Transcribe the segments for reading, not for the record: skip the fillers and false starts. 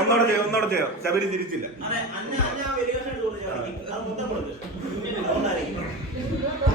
ഒന്നോടെ ചെയ്യാം. ശബരി തിരിച്ചില്ല.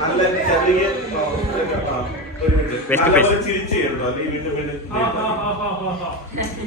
അല്ല ശബരിക്ക് ഒരു മിനിറ്റ് ചിരിച്ചു ചെയ്യണ്ടോ അല്ലെങ്കിൽ വീണ്ടും വീണ്ടും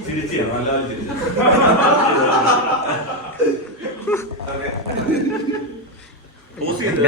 ചിരിച്ചു ചെയ്യണം. അല്ലാതെ ചിരിച്ചു പോസ് ചെയ്ത്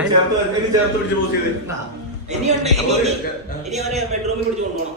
ചേർത്ത് പിടിച്ച് പോസ് ചെയ്ത് ബെഡ്റൂമിൽ പിടിച്ച് കൊണ്ടുപോകണം.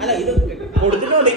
അല്ല ഇത് കൊടുത്തിട്ടുണ്ട്.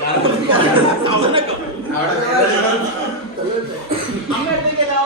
അമ്മ എടുത്തേക്കല്ലോ.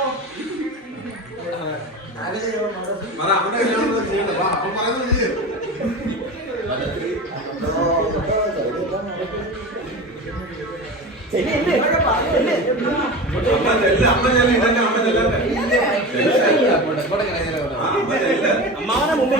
അമ്മാവനെ മുമ്പേ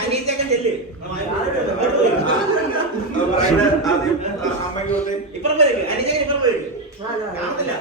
അനിയത്തേക്കൻ ചെല്ല്. ഇപ്പുറം പോയിരിക്കും. അനിയത്തേക്കൻ ഇപ്പുറം പോയിരിക്കും. കാണത്തില്ല.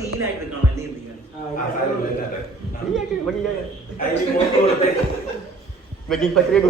നീലായിട്ട് കാണാം. നീ വെഡിങ് പത്രിക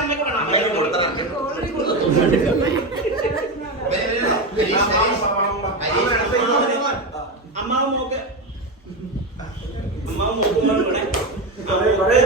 അമ്മയ്ക്ക് കൊടുക്കണം. അമ്മാവ് മോക്ക് കൂടെ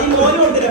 ഈ മോന് കൊടുത്തില്ല.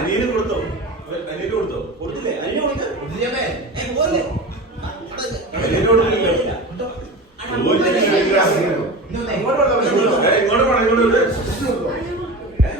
അനിയന് കൊടുത്തോ? അനിയന് കൊടുത്തോ? കൊടുത്തില്ലേ? അനിയന് കൊടുത്തില്ലേ?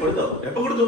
കൊടുത്തോ? എപ്പോ കൊടുത്തു?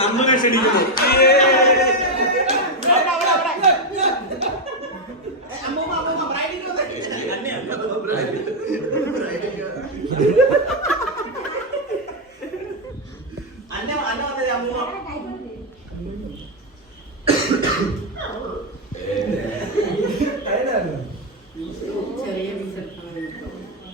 നമ്മെ ക്ഷണിക്കുന്നു.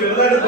ചെറുതായിട്ട്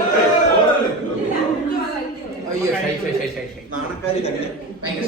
നാണക്കാരി തന്നെ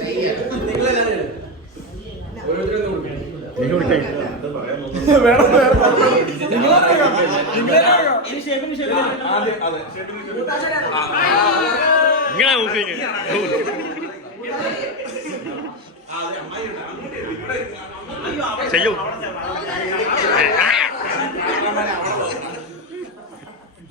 ചെയ്യൂ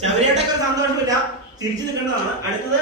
ശബരിയേട്ടൊക്കെ സന്തോഷമില്ല തിരിച്ചു നിൽക്കേണ്ടതാണ് അടുത്തത്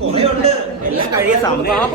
കൊറേ ഉണ്ട് എല്ലാം കഴിയ സമയം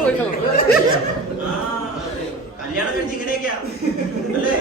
കല്യാണം കഴിച്ച് ഇങ്ങനെയൊക്കെയാ അല്ലേ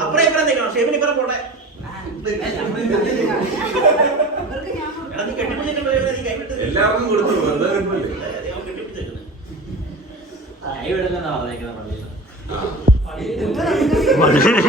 അപ്പുറം ഇപ്പുറം നിൽക്കണം ഷെബിന് ഇപ്പുറം പോട്ടെ നീ കെട്ടിപ്പിടിച്ചിട്ടുണ്ടോ നീ കൈവിട്ട് എല്ലാവർക്കും കൊടുത്തു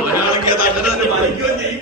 ഒരാൾക്ക് തട്ടണത്തിന് മരിക്കുകയും ചെയ്യും.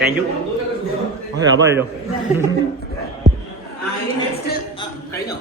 താങ്ക് യു അതായോ കഴിഞ്ഞോ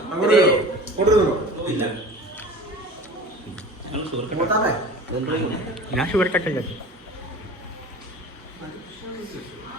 ഇല്ല ഞാൻ ഷുഗർ കട്ട്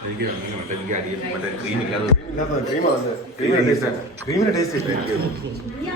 എനിക്ക് മറ്റേ ക്രീം ഇല്ലാതെ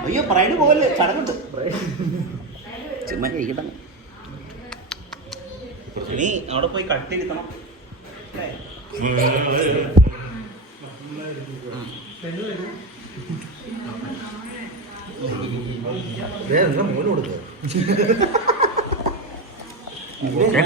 അയ്യോ പറയണ പോലെ ചടങ്ങുണ്ട് ചുമ്മാ കഴിക്കട്ടെ നീ അവിടെ പോയി കട്ടിരുത്തണം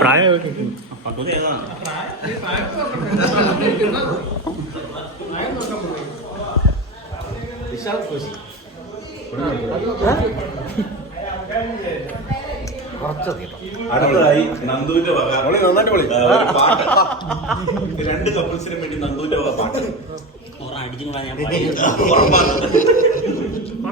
പ്രായം പക്വത ഏതാണ് അടുത്തതായി നന്ദുവിന്റെ വക നന്നായിട്ട് പാട്ട് 2 കപ്പിൾസിനും വേണ്ടി നന്ദുവിന്റെ വക പാട്ട് അടിച്ചു ഞാൻ നന്ദുവിന്റെ പാട്ട്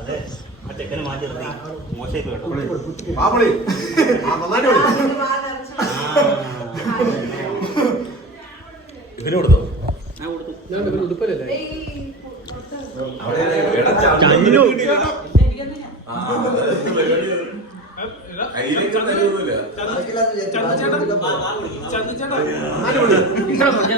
അതെ ആ ചെക്കനെ മാറ്റി നിർത്തി മോശമായി കേട്ടോ ഇതിന് കൊടുത്തോ ഞാൻ കൊടുത്തു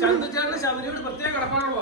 ചന്ദ്രചേട്ടന് ശബരിയോട് പ്രത്യേക കടപ്പാടുള്ള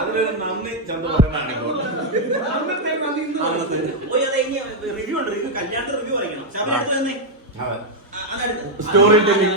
അതിലൊരു നന്ദി ചന്ത പറയുന്നതാണ് റിവ്യൂ ഉണ്ട് റിവ്യൂ കല്യാണത്തിന് റിവ്യൂ പറയണം ശബരിമല തന്നെ സ്റ്റോറി ടെല്ലിംഗ്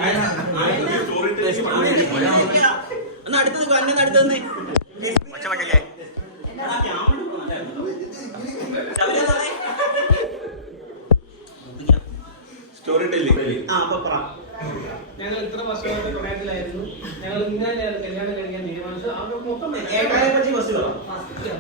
എന്നാ അടുത്തത് കൊല്ലം അടുത്തത് സ്റ്റോറി ടെല്ലിംഗ് ആ അപ്പൊ പറ ഞങ്ങൾ ഇത്ര വർഷമായിട്ട് പ്രണയത്തിലായിരുന്നു. ഞങ്ങൾ ഇന്നലെ കല്യാണം കഴിക്കാൻ തീരുമാനിച്ചു. അവർ മൊത്തം ഏട്ടാനെ പറ്റി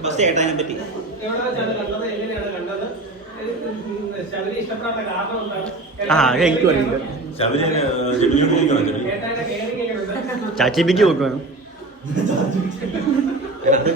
ബസ് ഏട്ടാനെ പറ്റി എവിടെ വെച്ചാണ് കണ്ടത്, എങ്ങനെയാണ് കണ്ടത്, ശബരി ഇഷ്ടപ്പെടാത്ത കാരണം എന്താണ്, ഏട്ടാന്റെ കെയറിംഗ് എങ്ങനെയുണ്ട്, ചാച്ചിപ്പിക്ക് നോക്കണം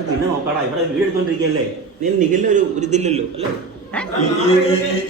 പിന്നെ നോക്കാടാ, ഇവിടെ വീട് എടുത്തോണ്ടിരിക്കല്ലേ, നീ നിഖിലിന് ഒരു ഇതില്ലല്ലോ അല്ലേ?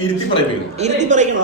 ഇരുത്തി പറയിപ്പിക്കണം. ഇരുത്തി പറയണോ?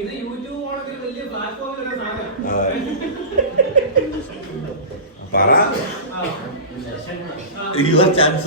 ഇത് യൂട്യൂബ് ആണെങ്കിൽ വലിയ പ്ലാറ്റ്ഫോമിൽ സാധനം. പറ. ചാൻസ്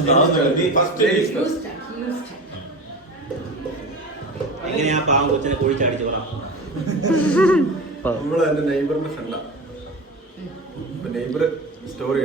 എങ്ങനെയാ പാവം കൊച്ചിനെ കോഴിച്ചടിച്ചു പറ. നമ്മള് എന്റെ നെയ്ബറിന്റെ ഫ്രണ്ടാ. നെയ്ബർ സ്റ്റോറി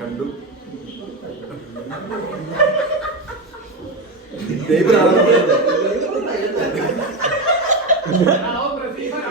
കണ്ടു.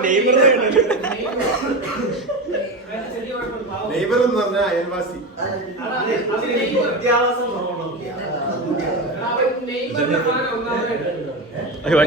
നെയ്ബർ നെയ്ബർ എന്ന് പറഞ്ഞ അയൽവാസി.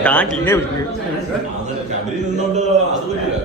കാട്ടിന്നെ ശബരി നിന്നോണ്ട് അത് പറ്റില്ല.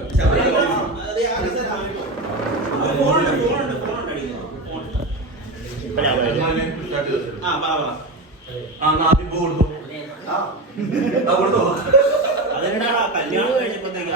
അതെന്താടാ കല്യാണം കഴിഞ്ഞപ്പോഴത്തേക്ക്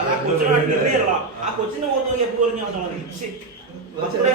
ആ കൊച്ചിന്റെ മുഖത്ത് നോക്കി എപ്പോ പറഞ്ഞു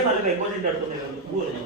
നല്ല കൊച്ചിന്റെ അടുത്ത് പൂ പറഞ്ഞു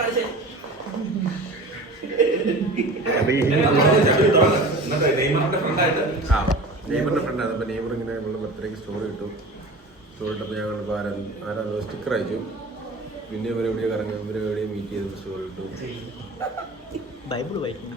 കാണിച്ചേ. നെയ്ബറിന്റെ ഫ്രണ്ടാണ്. അപ്പൊ നെയ്ബർ ഇങ്ങനെ നമ്മളുടെ ബർത്ത്ഡേക്ക് സ്റ്റോറി കിട്ടും. സ്റ്റോറി ഇട്ടപ്പോൾ ഞങ്ങൾ ആരാ സ്റ്റിക്കർ അയച്ചു. പിന്നെ ഇവരെ എവിടെയോ കറങ്ങും, ഇവരെ എവിടെയോ മീറ്റ് ചെയ്തപ്പോൾ സ്റ്റോറി കിട്ടും. ബൈബിൾ വായിക്കും.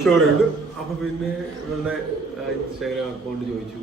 സ്റ്റോറി ഉണ്ട്. അപ്പൊ പിന്നെ ഇവരുടെ ഇൻസ്റ്റാഗ്രാം അക്കൗണ്ട് ചോദിച്ചു,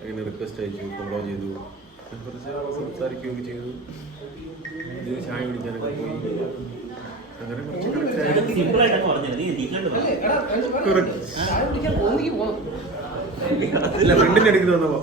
അങ്ങനെ റിക്വസ്റ്റ് അയച്ചു, ഫോളോ ചെയ്തു, കുറച്ച് സംസാരിക്കുകയൊക്കെ ചെയ്തു. ചായ കുടിക്കാനൊക്കെ പോയി. അങ്ങനെ കുറച്ച് ഇല്ല, ഫ്രണ്ടിന്റെ അടുത്ത് വന്നപ്പോ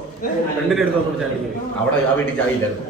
ചായ കുടിക്കും. അവിടെ ആ വീട്ടിൽ ചായയില്ലായിരുന്നു.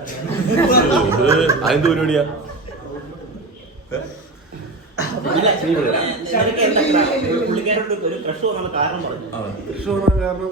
അതെന്ത് പരിപാടിയാ? പുള്ളിക്കാരോട് ഒരു ക്രഷ് തോന്നാൻ കാരണം പറഞ്ഞു. കൃഷി തോന്നാൻ കാരണം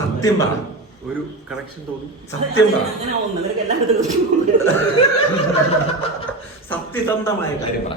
സത്യം പറ. ഒരു കണക്ഷൻ തോന്നി. സത്യം പറ. നിനക്ക് എല്ലാവരും സത്യസന്ധമായ കാര്യം പറ.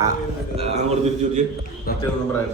അങ്ങോട്ട് തിരിച്ചു ചോദിച്ചു. സത്യം പറയാൻ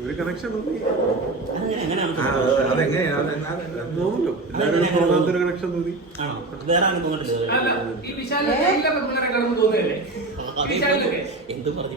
ഒരു കണക്ഷൻ തോന്നി. അതെങ്ങനെയാണ് തോന്നുന്നു. എല്ലാവരും തോന്നാത്തൊരു കണക്ഷൻ തോന്നി. വേറെ ആരും തോന്നിട്ടില്ല. അല്ല, ഈ വിശാലിനെ പിള്ളേരെ കാണുമ്പോൾ തോന്നുകയല്ലേ? വിശാലിനൊക്കെ എന്ത് പറഞ്ഞു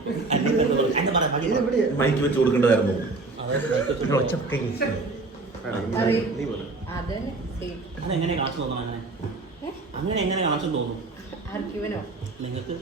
മൈക്ക് വെച്ച് കൊടുക്കേണ്ടതായിരുന്നു. നീ പറ. അതെങ്ങനെ കാണിച്ചു തോന്നണം? അങ്ങനെ എങ്ങനെ കാണിച്ചു തോന്നും നിങ്ങൾക്ക്?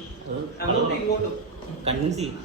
കൺവിൻസ് ചെയ്യും.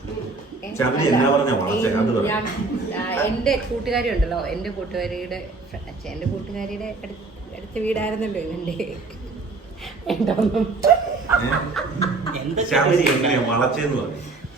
എന്റെ കൂട്ടുകാരി ഉണ്ടല്ലോ, എന്റെ കൂട്ടുകാരിയുടെ അടുത്ത വീടായിരുന്നല്ലോ ഇവന്റെ.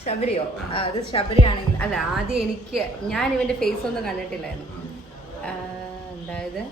ശബരിയോ? അത് ശബരിയാണെങ്കിൽ അല്ല, ആദ്യം എനിക്ക് ഞാൻ ഇവന്റെ ഫേസ് ഒന്നും കണ്ടിട്ടില്ലായിരുന്നു. അതായത്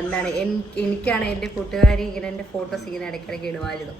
എന്താണ്, എനിക്കാണ് എൻ്റെ കൂട്ടുകാരി ഇങ്ങനെ എൻ്റെ ഫോട്ടോസ് ഇങ്ങനെ ഇടയ്ക്കിടയ്ക്ക് ഇടുമായിരുന്നു.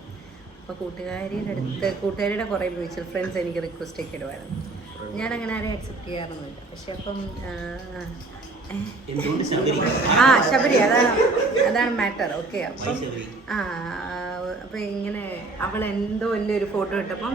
അപ്പോൾ കൂട്ടുകാരിയുടെ കുറേ മ്യൂച്വൽ ഫ്രണ്ട്സ് എനിക്ക് റിക്വസ്റ്റ് ഒക്കെ ഇടുമായിരുന്നു. ഞാനങ്ങനെ ആരെയും അക്സെപ്റ്റ് ചെയ്യാറൊന്നുമില്ല. പക്ഷെ അപ്പം ശബരി അതാണ് മാറ്റർ. ഓക്കെ, അപ്പം അപ്പം ഇങ്ങനെ അവൾ എന്തോ വലിയൊരു ഫോട്ടോ ഇട്ടപ്പം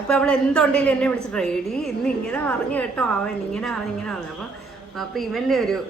അപ്പം അവൾ എന്തുണ്ടെങ്കിലും എന്നെ വിളിച്ചിട്ട് എടി ഇന്ന് ഇങ്ങനെ പറഞ്ഞു കേട്ടോ, അവൻ ഇങ്ങനെ പറഞ്ഞു. അപ്പം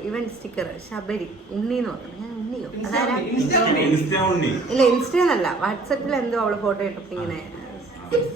ഇവൻ സ്റ്റിക്കർ ശബരി ഉണ്ണിന്ന് പറഞ്ഞു. ഞാൻ ഉണ്ണിയോ? അതാരാ? ഇല്ല, ഇൻസ്റ്റന്നല്ല, വാട്സപ്പിൽ എന്തോ അവള് ഫോട്ടോ ഇട്ടപ്പോ ഇങ്ങനെ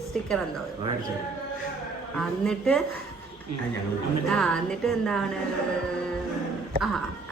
സ്റ്റിക്കർ എന്തോ. എന്നിട്ട് എന്താണ്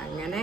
അങ്ങനെ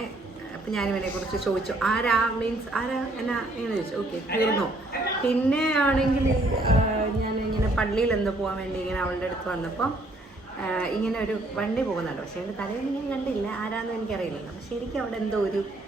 അപ്പം ഞാൻ ഇവനെ കുറിച്ച് ചോദിച്ചു, ആരാ എന്നാ ഇങ്ങനെ ചോദിച്ചു. ഓക്കെ, തീർന്നു. പിന്നെ ആണെങ്കിൽ ഞാൻ ഇങ്ങനെ പള്ളിയിൽ എന്തോ പോകാൻ വേണ്ടി ഇങ്ങനെ അവളുടെ അടുത്ത് വന്നപ്പോൾ ഇങ്ങനെ ഒരു വണ്ടി പോകുന്നുണ്ട്. പക്ഷെ എൻ്റെ തലയിൽ ഇങ്ങനെ കണ്ടില്ല, ആരാന്ന് എനിക്കറിയില്ലല്ലോ. പക്ഷെ എനിക്ക് അവിടെ എന്തോ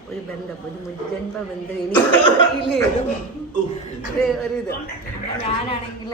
ഒരു ബന്ധം, ഒരു മുജ്ജന്മ ബന്ധം എനിക്ക് ഒരിത്. ഞാനാണെങ്കിൽ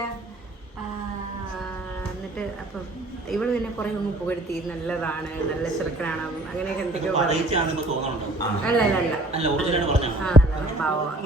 എന്നിട്ട് അപ്പം ഇവള് പിന്നെ കുറെ ഒന്നും പുകഴ്ത്തി, നല്ലതാണ്, നല്ല ചെറുക്കനാണ്, അങ്ങനെയൊക്കെ എന്തൊക്കെയോ. അല്ല പാവമാണ്.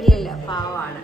ഇല്ല പാവമാണ്.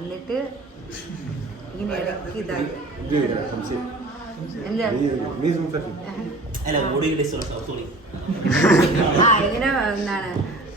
എന്നിട്ട് ഇങ്ങനെ ഇടയ്ക്ക് ഇതായി എന്താ ഇങ്ങനെ എന്താണ്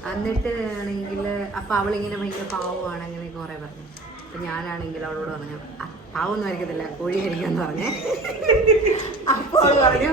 എന്നിട്ട് ആണെങ്കിൽ അപ്പം അവളിങ്ങനെ ഭയങ്കര പാവമാണ് അങ്ങനെ കുറേ പറഞ്ഞു. അപ്പം ഞാനാണെങ്കിൽ അവളോട് പറഞ്ഞു പാവൊന്നും വരയ്ക്കത്തില്ല കോഴി കഴിക്കാന്ന് പറഞ്ഞേ. അപ്പോൾ അവൾ പറഞ്ഞു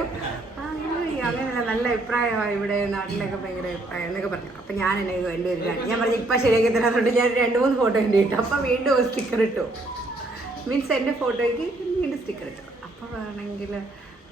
അങ്ങനെയല്ല നല്ല അഭിപ്രായമാണ് ഇവിടെ നാട്ടിലൊക്കെ ഭയങ്കര അഭിപ്രായം എന്നൊക്കെ പറഞ്ഞു. അപ്പം ഞാൻ എന്നെ എൻ്റെ ഒരു ഞാൻ പറഞ്ഞു ഇപ്പം ശരിയാക്കി തരാന്നുണ്ട്. ഞാൻ 2-3 ഫോട്ടോ എൻ്റെ ഇട്ടു. അപ്പം വീണ്ടും സ്റ്റിക്കർ ഇട്ടു. മീൻസ് എൻ്റെ ഫോട്ടോയ്ക്ക് വീണ്ടും സ്റ്റിക്കർ ഇട്ടു. അപ്പോൾ ആണെങ്കിൽ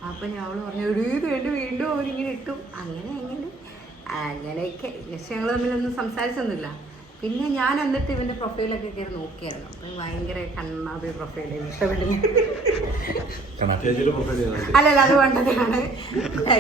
അപ്പം ഞാൻ അവൾ പറഞ്ഞു ഇത് വേണ്ടി വീണ്ടും അവരിങ്ങനെ ഇട്ടു. അങ്ങനെയൊക്കെ ജസ്റ്റ് ഞങ്ങൾ തമ്മിലൊന്നും സംസാരിച്ചൊന്നുമില്ല. പിന്നെ ഞാൻ എന്നിട്ട് ഇവൻ്റെ പ്രൊഫൈലൊക്കെ കയറി നോക്കിയായിരുന്നു. അപ്പം ഭയങ്കര കണ്ണാബി പ്രൊഫൈൽ ഇഷ്ടപ്പെട്ടില്ല. അല്ലല്ല അത് വേണ്ടതാണ്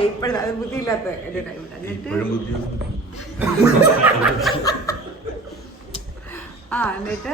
ഇപ്പോഴത്തെ അത് ബുദ്ധിയില്ലാത്ത ഒരു ടൈം. എന്നിട്ട്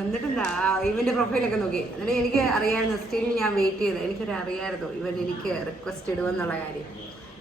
എന്നിട്ടെന്താ ഇവൻ്റെ പ്രൊഫൈലൊക്കെ നോക്കി. എന്നിട്ട് എനിക്ക് അറിയാമായിരുന്നു സ്റ്റിൽ ഞാൻ വെയിറ്റ് ചെയ്ത് എനിക്കൊരു അറിയാമായിരുന്നു ഇവൻ എനിക്ക് റിക്വസ്റ്റ് ഇടുമെന്നുള്ള കാര്യം.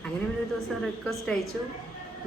അങ്ങനെ ഒരു ദിവസം റിക്വസ്റ്റ് അയച്ചു.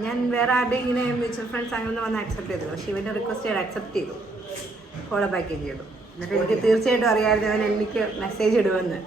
ഞാൻ വേറെ ആരുടെയും ഇങ്ങനെ മ്യൂച്വൽ ഫ്രണ്ട്സ് അങ്ങനെ വന്ന് അക്സെപ്റ്റ് ചെയ്തു. പക്ഷേ ഇവൻ്റെ റിക്വസ്റ്റ് അക്സെപ്റ്റ് ചെയ്തു, ഫോളോ ബാക്കും ചെയ്തു. എന്നിട്ട് എനിക്ക് തീർച്ചയായിട്ടും അറിയാമായിരുന്നു അവൻ എനിക്ക് മെസ്സേജ് ഇടുമെന്ന്.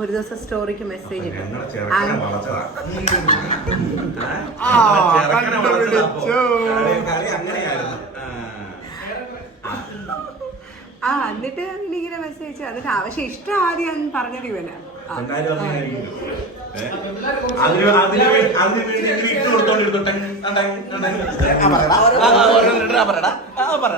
ഒരു ദിവസം സ്റ്റോറിക്ക് മെസ്സേജ് ഇട്ടു. എന്നിട്ട് എനിക്കിങ്ങനെ മെസ്സേജ് എന്നിട്ട് പക്ഷെ ഇഷ്ടം ആദ്യം പറഞ്ഞത് ഇവനാ.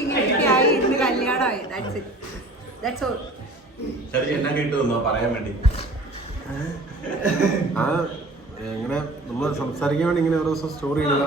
ഇങ്ങനെയൊക്കെ ആയി ഇന്ന് കല്യാണമായി. എന്നാ കിട്ടുമെന്നോ പറയാൻ വേണ്ടി എങ്ങനെ നമ്മൾ സംസാരിക്കാൻ വേണ്ടി ഇങ്ങനെ ഓരോ ദിവസം സ്റ്റോറി ഇടുക.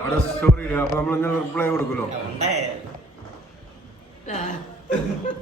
അവിടെ സ്റ്റോറി ഇടുക. അപ്പൊ നമ്മൾ ഇങ്ങനെ റിപ്ലൈ കൊടുക്കുമല്ലോ.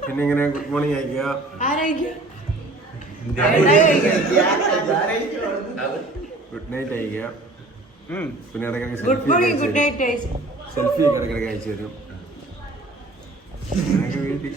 പിന്നെ ഇങ്ങനെ ഗുഡ് മോർണിംഗ് അയക്കുക, ഗുഡ് നൈറ്റ് അയക്കുക. പിന്നെ ഇടയ്ക്കിടയ്ക്ക് സെൽഫി ഇടയ്ക്കിടയ്ക്ക് അയച്ചു തരും. അങ്ങനെയൊക്കെ വീട്ടിൽ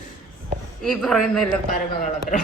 ഈ പറയുന്നല്ലോ പരമകളത്ര.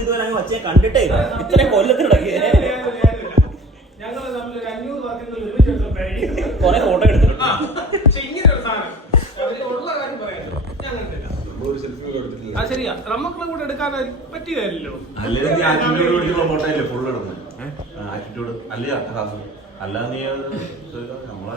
ഇതുവരെ അങ്ങ് വച്ചേ കണ്ടിട്ടേ ഇത്രയും കൊല്ലത്തിനിടയ്ക്ക് കൊറേ ഫോട്ടോ എടുത്തിട്ടുണ്ട്. ശരിയാ നമുക്കുള്ള കൂടെ എടുക്കാൻ പറ്റിയതല്ലോ. ഫുൾ ഇടുന്നു ആറ്റിറ്റ്യൂഡ് അല്ല അല്ലാതെ നീ നമ്മളെ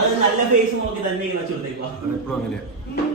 അത് നല്ല ഫേസ് നോക്കി തന്നെ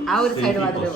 ആ ഒരു സൈഡ് മാത്രമേ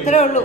ഇത്രേ ഉള്ളൂ.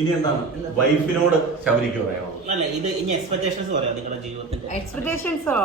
ഇനി എന്താണ് വൈഫിനോട് ശബരിക്ക് പറയാമോ? അല്ല ഇത് ഇനി എക്സ്പെക്ടേഷൻസ് പറയാം നിങ്ങളുടെ ജീവിതത്തിൽ. എക്സ്പെക്ടേഷൻസോ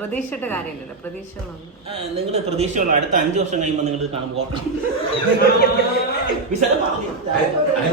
പ്രതീക്ഷയുടെ കാര്യമില്ലല്ലോ. പ്രതീക്ഷകളൊന്നും നിങ്ങളുടെ പ്രതീക്ഷയുള്ള അടുത്ത 5 വർഷം കഴിയുമ്പോൾ നിങ്ങൾ കാണുമ്പോൾ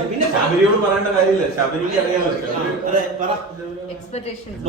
പിന്നെ ശബരിയോട് പറയേണ്ട കാര്യമില്ല. ശബരിക്ക് അറിയാമല്ലോ.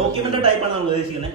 ഡോക്യുമെന്റ് ടൈപ്പാണ് നമ്മൾ ഉദ്ദേശിക്കുന്നത്.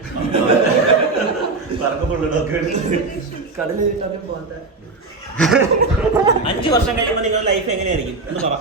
5 വർഷം കഴിയുമ്പോൾ നിങ്ങളുടെ ലൈഫ് എങ്ങനെയായിരിക്കും എന്ന് പറ.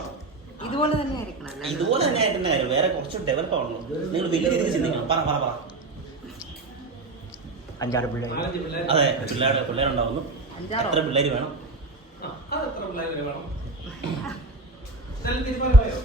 ഇതുപോലെ തന്നെ ആയിരിക്കണം. ഇതുപോലെ തന്നെ ആയിട്ടുണ്ടായിരുന്നു. വേറെ കുറച്ച് ഡെവലപ്പ് ആവണല്ലോ. നിങ്ങൾ വലിയ രീതിയിൽ ചിന്തിക്കണം. പറ 5-6 പിള്ളേർ. അതെ പിള്ളേരുണ്ടാവുന്നു. എത്ര പിള്ളേര് വേണം?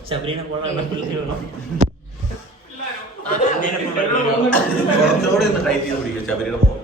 ശബരീനെ പോലെ പിള്ളേര് വേണം. കുറച്ചുകൂടെ ഒന്ന് ടൈറ്റ് ചെയ്ത് പിടിക്കും ശബരിയുടെ പോകും.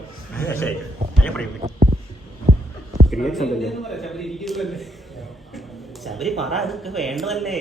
ശബരി പറ ഇതൊക്കെ വേണ്ടതല്ലേ?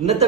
ഇന്നത്തെ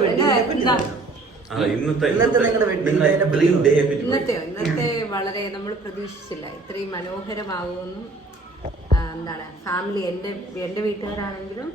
വളരെ നമ്മൾ പ്രതീക്ഷിച്ചില്ല ഇത്രയും മനോഹരമാകുമെന്നും. എന്താണ് ഫാമിലി എൻ്റെ വീട്ടുകാരാണെങ്കിലും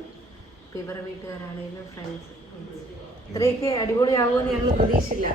ഇവരുടെ വീട്ടുകാരാണെങ്കിലും ഫ്രണ്ട്സ് ഇത്രയൊക്കെ അടിപൊളിയാകുമെന്ന് ഞങ്ങൾ പ്രതീക്ഷിച്ചില്ല.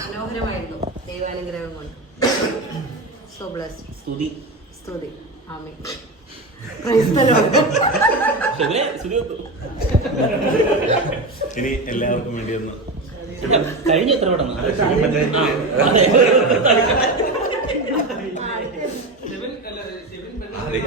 മനോഹരമായിരുന്നു ദൈവാനുഗ്രഹം കൊണ്ട്. So blessed. സ്തുതി ആമേൻ. ഇനി എല്ലാവർക്കും വേണ്ടി ഒന്ന് കഴിഞ്ഞ എത്ര പെട്ടെന്ന്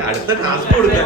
അടുത്ത ടാസ്ക് കൊടുക്കാൻ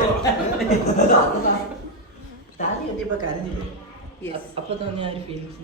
അപ്പൊ തന്നെ ആ ഒരു ഫീലിങ്സ്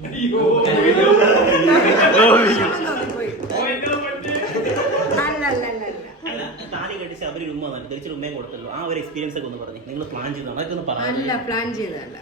അല്ല താലി കെട്ടി ശബരി ഉമ്മ തന്നെ തിരിച്ച് ഉമ്മയും കൊടുത്തല്ലോ. ആ ഒരു എക്സ്പീരിയൻസ് ഒക്കെ ഒന്ന് പറഞ്ഞു. നിങ്ങൾ പ്ലാൻ ചെയ്തോ? അതൊക്കെ ഒന്ന് പറഞ്ഞു. അല്ല പ്ലാൻ ചെയ്തതല്ല.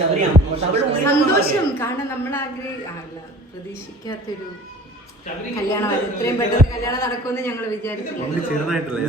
ശബരിയാണ് സന്തോഷം. കാരണം നമ്മൾ പ്രതീക്ഷിക്കാത്തൊരു കല്യാണം, ഇത്രയും പെട്ടെന്ന് കല്യാണം നടക്കുമെന്ന് ഞങ്ങൾ വിചാരിച്ചില്ല.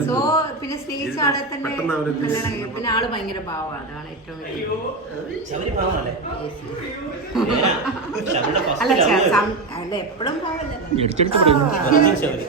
സോ പിന്നെ സ്നേഹിച്ച ആളെ തന്നെ കല്യാണം കഴിയും. പിന്നെ ആള് ഭയങ്കര പാവമാണ്, അതാണ് ഏറ്റവും വലിയ. ശബരി പാവല്ലേ? അല്ല എപ്പോഴും പാവല്ല. ശബരി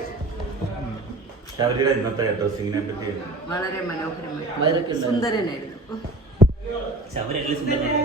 ശബരിയുടെ ഇന്നത്തെ ഡ്രസ്സിങ്ങിനെ പറ്റി വളരെ മനോഹരമായി സുന്ദരനായിരുന്നു. ശബരി എല്ലാം സുന്ദരനാണ്.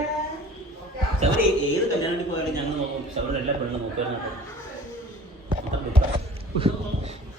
ശബരി ഏത് കല്യാണത്തിൽ പോയാലും ഞങ്ങൾ നോക്കും. ശബരി എല്ലാ പെണ്ണും നോക്കുമായിരുന്നു.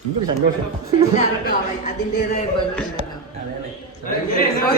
എന്തൊരു സന്തോഷം. അതിന്റേതായ ഭംഗിയുണ്ടല്ലോ. അതെ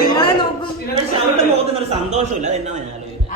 നിങ്ങളെ നോക്കും. ശബരിയുടെ മുഖത്ത് ഒരു സന്തോഷമില്ല. അതെന്നാണ് ഞാൻ ആലോചിക്കുന്നത്.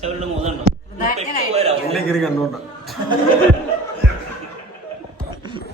ശബരിയുടെ മുഖമുണ്ടോ കണ്ടോണ്ട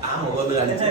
ആ മുഖത്ത് കാണിച്ചു.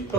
ഇപ്പൊ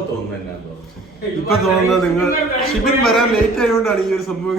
തോന്നുന്നത് നിങ്ങൾ ഷിബിൻ വരാൻ ലേറ്റ് ആയതുകൊണ്ടാണ് ഈ ഒരു സംഭവം.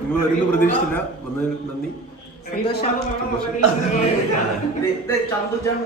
നിങ്ങൾ വരുന്ന പ്രതീക്ഷിച്ചില്ല. വന്നതിന് നന്ദി. സന്തോഷം.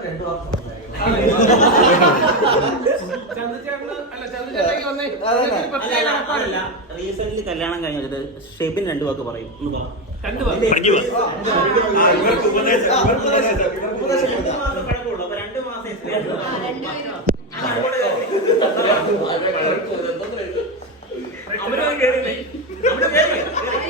റീസെന്റ് കല്യാണം കഴിഞ്ഞിട്ട് ഷെബിൻ 2 വാക്ക് പറയും. ഒന്ന് പറ. 2 വാക്ക്. 2 മാസം എക്സ്പീരിയൻസ്.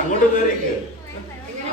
അങ്ങോട്ട് കയറിക്ക്.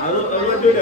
അത് പറ്റൂല.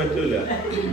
പറ്റൂല.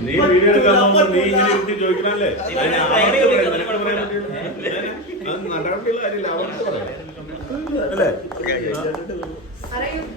നീ വീഡിയോ എടുക്കാൻ പോകുമ്പോ നീ ഇങ്ങനെ ഇരുത്തി ചോദിക്കണല്ലേ? അത് നടപടിയുള്ള കാര്യമില്ല. അവർക്ക് അല്ലേ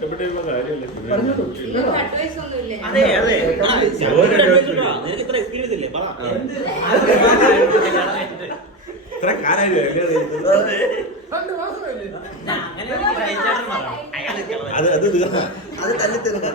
എവിടെയുള്ള കാര്യമല്ലേ? അതെ അതെ നിനക്ക് ഇത്ര എക്സ്പീരിയൻസ് ഇല്ലേ? പറ. ഇത്ര കാര്യം അത് തീർന്ന അത് തന്നെ തീർന്ന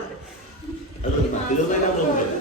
അത് തീർന്നതിനാ തോന്നുന്നില്ല.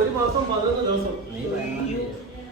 1 മാസം 11 ദിവസം.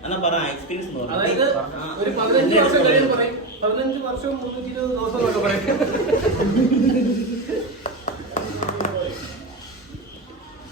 എന്നാ പറ എക്സ്പീരിയൻസ്. അതായത് ഒരു 15 വർഷം കഴിയും പറയും. 15 വർഷം 320 ദിവസം എന്നൊക്കെ പറയും.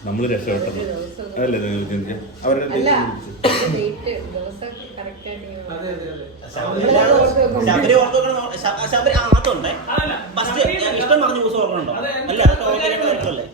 നമ്മള് രക്ഷപ്പെട്ടത് അതല്ലേ നിങ്ങൾ ചിന്തിച്ച അവരുടെ ശബരി ശബരി ആത്തുണ്ടേ ഫസ്റ്റ് ഇഷ്ടം പറഞ്ഞ ദിവസം ഓർമ്മയുണ്ടോ? അല്ല അതൊക്കെ ഓർമ്മല്ലേ?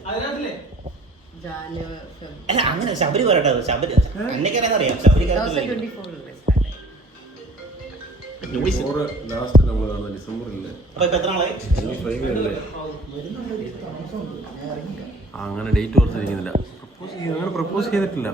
അല്ല അങ്ങനെ ശബരി പറയട്ടെ. ശബരി എന്നൊക്കെറിയാം. ശബരി ലാസ്റ്റ് നമ്മൾ കാണുന്നത് ഡിസംബറില്ലേ? അപ്പൊ ഇപ്പൊ എത്ര നാളായി? അങ്ങനെ ഡേറ്റ് ഓർത്തിരിക്കുന്നില്ല. അങ്ങനെ പ്രപ്പോസ് ചെയ്തിട്ടില്ല.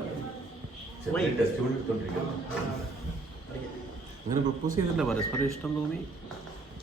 അങ്ങനെ പ്രപ്പോസ് ചെയ്തിട്ടില്ല. പരസ്പരം ഇഷ്ടം തോന്നി.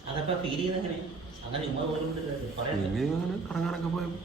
അതൊക്കെ ഫീൽ ചെയ്യുന്നത് എങ്ങനെ? അങ്ങനെ പിന്നെ അങ്ങനെ കറങ്ങാനൊക്കെ പോയപ്പോൾ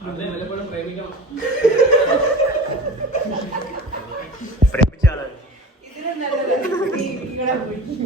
പ്രേമിച്ച ആള്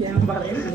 ഞാൻ പറയുന്നത്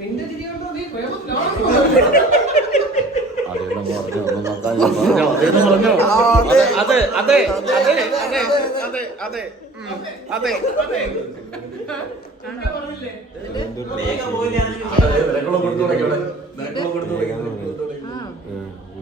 നിന്റെ തിരിയുണ്ടോ? നീ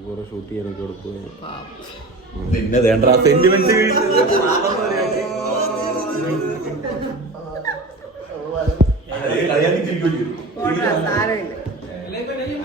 കുറെ ഷൂട്ട് ചെയ്യാനൊക്കെ കൊടുത്തു. പിന്നെ വേണ്ട സെന്റിമെന്റ്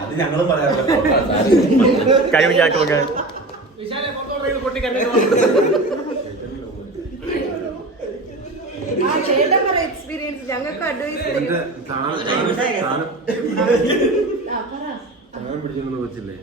അത് ഞങ്ങളും പറയാറില്ല. കൈയും ചാക്കൊക്കെ എക്സ്പീരിയൻസ് ഞങ്ങൾക്ക് അഡ്വൈസ് താൻ പിടിച്ചെന്ന് വെച്ചില്ലേ?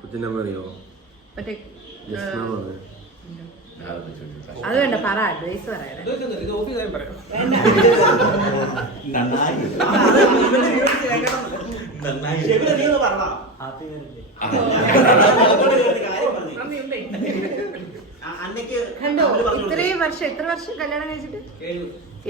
കൊച്ചിന്റെ അമ്മ അറിയോ? മറ്റേ അത് വേണ്ട, പറ, അഡ്വൈസ് പറയാം. ഇത് ഓഫ് ചെയ്താൽ പറയാം. കണ്ടോ, ഇത്രയും വർഷം, എത്ര വർഷം കല്യാണം കഴിച്ചിട്ട്?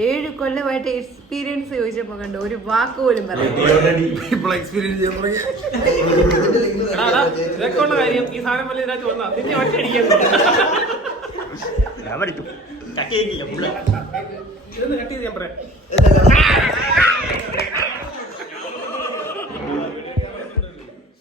7 കൊല്ലമായിട്ട് എക്സ്പീരിയൻസ് ചോദിച്ചപ്പോ കണ്ടോ ഒരു വാക്ക് പോലും പറയാം. ഇതൊക്കെ ഉള്ള കാര്യം ഈ സാധനം വല്ല ഇതിനകത്ത് വന്നാ നിന്നെ ഒറ്റ അടിക്കാൻ ഞാൻ പഠിക്കും. കട്ട് ചെയ്തില്ല ഫുള്ള്. ഇതൊന്ന് കട്ട് ചെയ്ത് ഞാൻ പറയാം.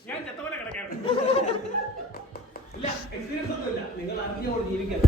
ഞാൻ ചത്തപോലെ കിടക്കാണ്. ഇല്ല, എക്സ്പീരിയൻസ് ഒന്നുമില്ല. നിങ്ങൾ അറിഞ്ഞോട് ജീവിക്കാൻ.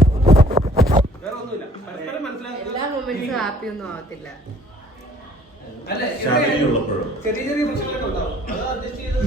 വേറെ ഒന്നുമില്ല. പരസ്പരം മനസ്സിലാക്കുക. എല്ലാ മൊമെന്റ്സും ഹാപ്പി ഒന്നും ആവത്തില്ല. അല്ല, ശബരിയുള്ളപ്പോഴും. ചെറിയ ചെറിയ പ്രശ്നങ്ങളൊക്കെ ഉണ്ടാവും. അത് അഡ്ജസ്റ്റ് ചെയ്ത്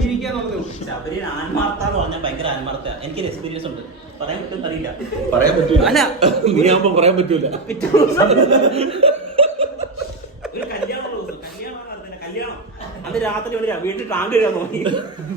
ജീവിക്കാന്നുള്ളതേ ഉള്ളൂ. ശബരി ആത്മാർത്ഥ എന്ന് പറഞ്ഞാൽ ഭയങ്കര ആത്മാർത്ഥ. എനിക്കൊരു എക്സ്പീരിയൻസ് ഉണ്ട്, പറയാൻ പറ്റും അറിയില്ല. പറയാൻ പറ്റൂല. അല്ല, നീ ആവുമ്പോ പറയാൻ പറ്റൂല. പിറ്റേ ദിവസം ഒരു കല്യാണം കല്യാണം അന്ന് രാത്രി വീട്ടിൽ ടാങ്ക് കഴുകാൻ തോന്നി.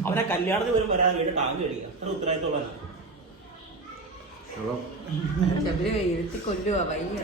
അവനെ കല്യാണത്തിന് പോലും വരാതെ വീട്ടിൽ ടാങ്ക് കഴുകുക. അത്ര ഉത്തരവാദിത്തമുള്ളതാണ്. ശബരി ഇരുത്തി കൊല്ലുവാ വയ്യ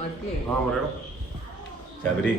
മതിയായി. ആ പറയണം. ശബരി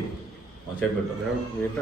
മോശം കേട്ടോ. ഞാൻ കേട്ട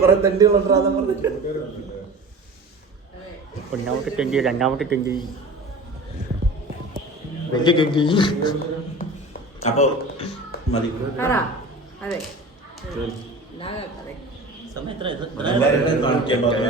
കുറെ തെണ്ടുകളുണ്ടാ ഒന്നാമത്തെ ടെൻഡി, രണ്ടാമത്തെ ടെൻഡി, വലിയ ടെൻഡി. അപ്പൊ മതി. പറ അതെ അതെ സമയം എത്ര എല്ലാവരും കാണിക്കാൻ പറഞ്ഞു.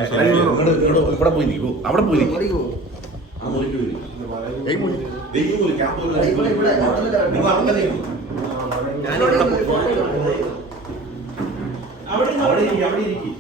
ഇവിടെ പോയി നിൽക്കൂ, അവിടെ പോയി നിൽക്കൂ. ആ മുറിക്ക് പോയി ദൈവം പോയി ക്യാമ്പ് നിങ്ങൾ അവിടെ നിൽക്കൂ. അവിടെ ഇരിക്കും, അവിടെ ഇരിക്കും.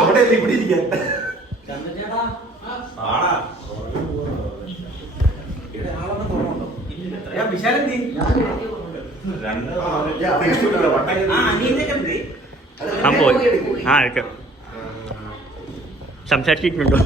അവിടെ ഇവിടെ ഇരിക്കാൻ ആടാ. ഇവിടെ ആളെണ്ണം തോന്നുന്നുണ്ടോ? ഞാൻ വിശാലെന്തി രണ്ട് ആ പോയി. ആ എടുക്കാം. സംസാരിച്ചിട്ടുണ്ടോ?